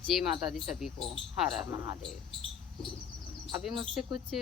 जय माता दी सभी को। हर हर महादेव। अभी मुझसे कुछ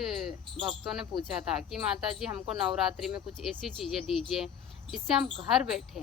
भक्तों ने पूछा था कि माता जी हमको नवरात्रि में कुछ ऐसी चीज़ें दीजिए जिससे हम घर बैठे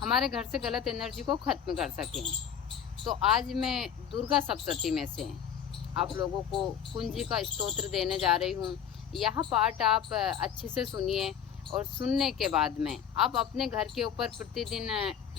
हमारे घर से गलत एनर्जी को खत्म कर सकें। तो आज मैं दुर्गा सप्तशती में से आप लोगों को कुंजी का स्तोत्र देने जा रही हूँ। यह पाठ आप अच्छे से सुनिए और सुनने के बाद में आप अपने घर के ऊपर प्रतिदिन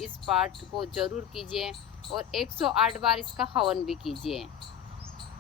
इस पाठ को जरूर कीजिए और 108 बार इसका हवन भी कीजिए।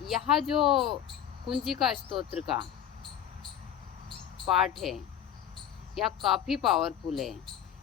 यह जो कुंजी का स्तोत्र का पाठ है यह काफ़ी पावरफुल है।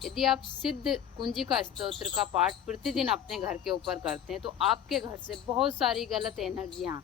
यदि आप सिद्ध कुंजी का स्तोत्र का पाठ प्रतिदिन अपने घर के ऊपर करते हैं तो आपके घर से बहुत सारी गलत एनर्जियाँ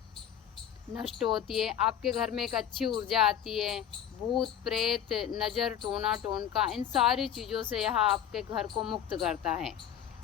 नष्ट होती है। आपके घर में एक अच्छी ऊर्जा आती है। भूत प्रेत नज़र टोना टोनका इन सारी चीज़ों से यह आपके घर को मुक्त करता है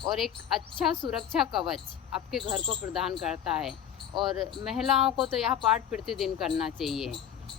और एक अच्छा सुरक्षा कवच आपके घर को प्रदान करता है। और महिलाओं को तो यह पाठ प्रतिदिन करना चाहिए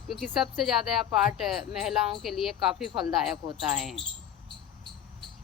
क्योंकि सबसे ज़्यादा यह पाठ महिलाओं के लिए काफ़ी फलदायक होता है।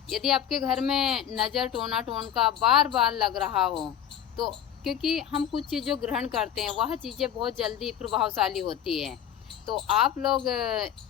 यदि आपके घर में नज़र टोना टोन का बार बार लग रहा हो तो क्योंकि हम कुछ चीज़ें ग्रहण करते हैं वह चीज़ें बहुत जल्दी प्रभावशाली होती है। तो आप लोग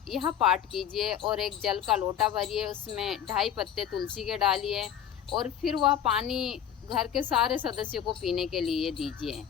यह पाठ कीजिए और एक जल का लोटा भरिए, उसमें 2.5 पत्ते तुलसी के डालिए और फिर वह पानी घर के सारे सदस्यों को पीने के लिए दीजिए।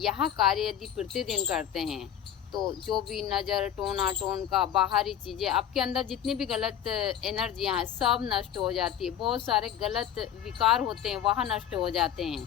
यह कार्य यदि प्रतिदिन करते हैं तो जो भी नज़र टोना टोन का बाहरी चीज़ें आपके अंदर जितनी भी गलत एनर्जियाँ हैं सब नष्ट हो जाती है। बहुत सारे गलत विकार होते हैं वह नष्ट हो जाते हैं।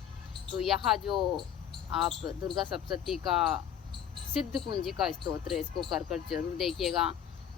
तो यह जो आप दुर्गा सप्तशती का सिद्ध कुंजी का स्तोत्र है इसको कर कर जरूर देखिएगा।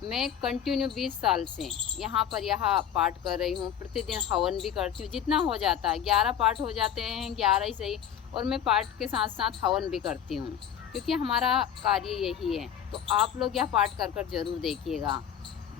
मैं कंटिन्यू 20 साल से यहाँ पर यह पाठ कर रही हूँ। प्रतिदिन हवन भी करती हूँ जितना हो जाता है। 11 पाठ हो जाते हैं, 11 ही सही, और मैं पाठ के साथ साथ हवन भी करती हूँ क्योंकि हमारा कार्य यही है। तो आप लोग यह पाठ कर कर जरूर देखिएगा।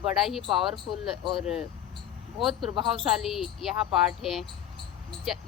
बड़ा ही पावरफुल और बहुत प्रभावशाली यह पाठ है।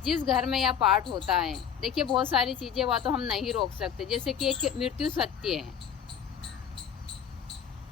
जिस घर में यह पाठ होता है, देखिए बहुत सारी चीज़ें वह तो हम नहीं रोक सकते, जैसे कि एक मृत्यु सत्य है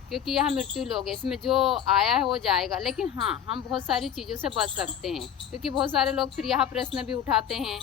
क्योंकि यह मृत्यु लोग है, इसमें जो आया है वो जाएगा। लेकिन हाँ, हम बहुत सारी चीज़ों से बच सकते हैं क्योंकि बहुत सारे लोग फिर यह प्रश्न भी उठाते हैं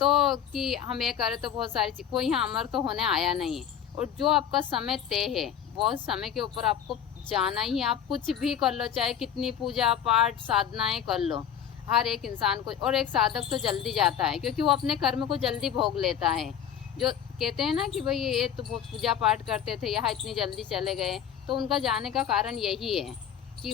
तो कि हम ये करें तो बहुत सारी चीज़, कोई यहाँ अमर तो होने आया नहीं है। और जो आपका समय तय है बहुत समय के ऊपर आपको जाना ही है। आप कुछ भी कर लो, चाहे कितनी पूजा पाठ साधनाएं कर लो, हर एक इंसान को। और एक साधक तो जल्दी जाता है क्योंकि वो अपने कर्म को जल्दी भोग लेता है। जो कहते हैं ना कि भाई ये तो बहुत पूजा पाठ करते थे यहाँ इतनी जल्दी चले गए, तो उनका जाने का कारण यही है कि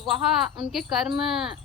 वहाँ उनके कर्म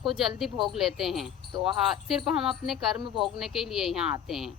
को जल्दी भोग लेते हैं। तो वहाँ सिर्फ हम अपने कर्म भोगने के लिए यहाँ आते हैं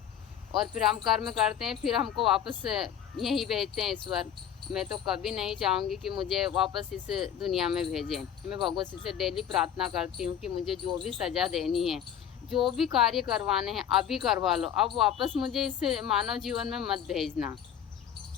और फिर हम कर्म करते हैं, फिर हमको वापस यहीं भेजते हैं ईश्वर। मैं तो कभी नहीं चाहूँगी कि मुझे वापस इस दुनिया में भेजें। मैं भगवती से डेली प्रार्थना करती हूँ कि मुझे जो भी सज़ा देनी है, जो भी कार्य करवाने हैं अभी करवा लो, अब वापस मुझे इस मानव जीवन में मत भेजना।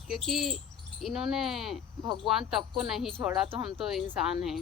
क्योंकि इन्होंने भगवान तक को नहीं छोड़ा तो हम तो इंसान हैं।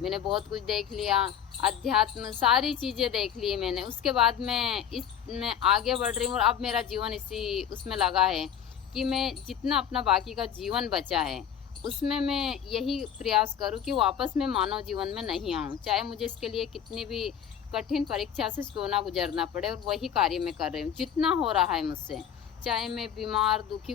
मैंने बहुत कुछ देख लिया, अध्यात्म सारी चीज़ें देख ली मैंने। उसके बाद मैं इसमें आगे बढ़ रही हूँ और अब मेरा जीवन इसी उसमें लगा है कि मैं जितना अपना बाकी का जीवन बचा है उसमें मैं यही प्रयास करूँ कि वापस मैं मानव जीवन में नहीं आऊँ, चाहे मुझे इसके लिए कितनी भी कठिन परीक्षा से क्यों ना गुजरना पड़े। और वही कार्य मैं कर रही हूँ जितना हो रहा है मुझसे, चाहे मैं बीमार दुखी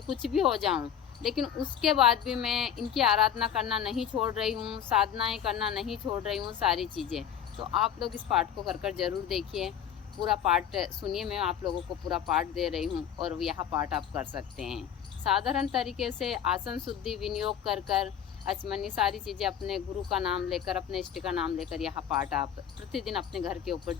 कुछ भी हो जाऊँ, लेकिन उसके बाद भी मैं इनकी आराधना करना नहीं छोड़ रही हूँ, साधनाएं करना नहीं छोड़ रही हूँ, सारी चीज़ें। तो आप लोग इस पाठ को कर कर ज़रूर देखिए, पूरा पाठ सुनिए। मैं आप लोगों को पूरा पाठ दे रही हूँ और यह पाठ आप कर सकते हैं साधारण तरीके से। आसन शुद्धि विनियोग कर कर अचमनी सारी चीज़ें अपने गुरु का नाम लेकर, अपने इष्ट का नाम लेकर यह पाठ आप प्रतिदिन अपने घर के ऊपर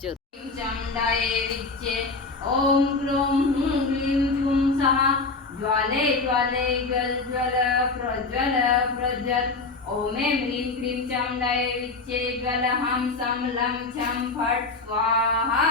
जरूर। ओम ग्लों हूं ग्लीं झूं सहा ज्वाले ज्वाले ज्वल ज्वल प्रज्वल प्रज्वल। ओम ह्रीं क्लीं चामुण्डायै विच्चे ज्वल हम सम लं छं फट् स्वाहा।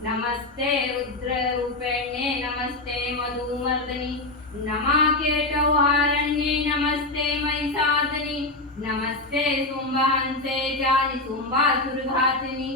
नमस्ते रुद्ररूपिण्ये नमस्ते मधुमर्दिनि नमाकेटौहारण्ये नमस्ते महिषासुनि नमस्ते शुम्भहंसे जानि शुम्भासुरघातिनि।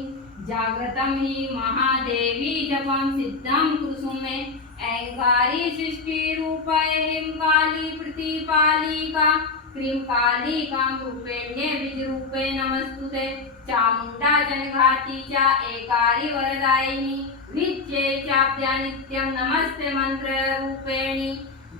जागृतं हि महादेवी जपं सिद्धं कुरुषु मे। ऐङ्कारी सृष्टिरूपा ह्रीं काली प्रतिपालिका क्रीं कालिकां रूपेण्ये बीजरूपे नमस्तुते चामुण्डा जनिघाती च एकारी वरदायिनी विच्चे चाप्या नित्यं नमस्ते मन्त्ररूपेणी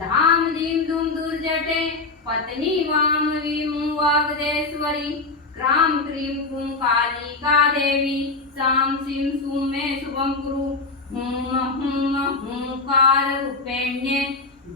धाम धीम धूम दुर्जटे पत्नी वाम वीमु वागदेश्वरी क्रां क्रीं कुं कालिका देवी सां सीं सूं मे शुभं कुरु हुं हुंकार रूपेण्ये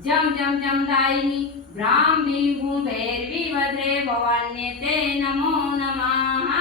जम जम जम दायिनी ब्राह्मी भूं भैरवी भद्रे भवान्ये ते नमो नमः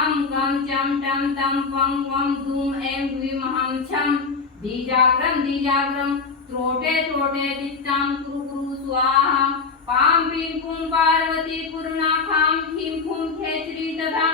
अं गं चं टं तं पं वं धूं ऐं ह्रीं हं छं दीजाग्रं त्रोटे त्रोटे दित्तां कुरु कुरु स्वाहा पां पीं पुं पार्वती पूर्णाखां खीं फूं खेचरी तथा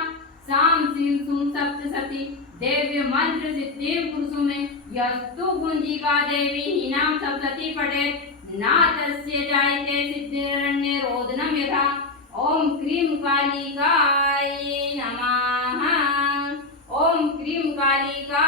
सां सीं सूं सप्तसती देव्य मंत्र सिद्धिं कुरुसु मे यस्तु गुंजिका देवी हीनां सप्तति पठेत् न तस्य जायते सिद्धिरण्ये रोदनं यथा ओम क्रीं कालिकाय नमः ओम क्रीं कालिका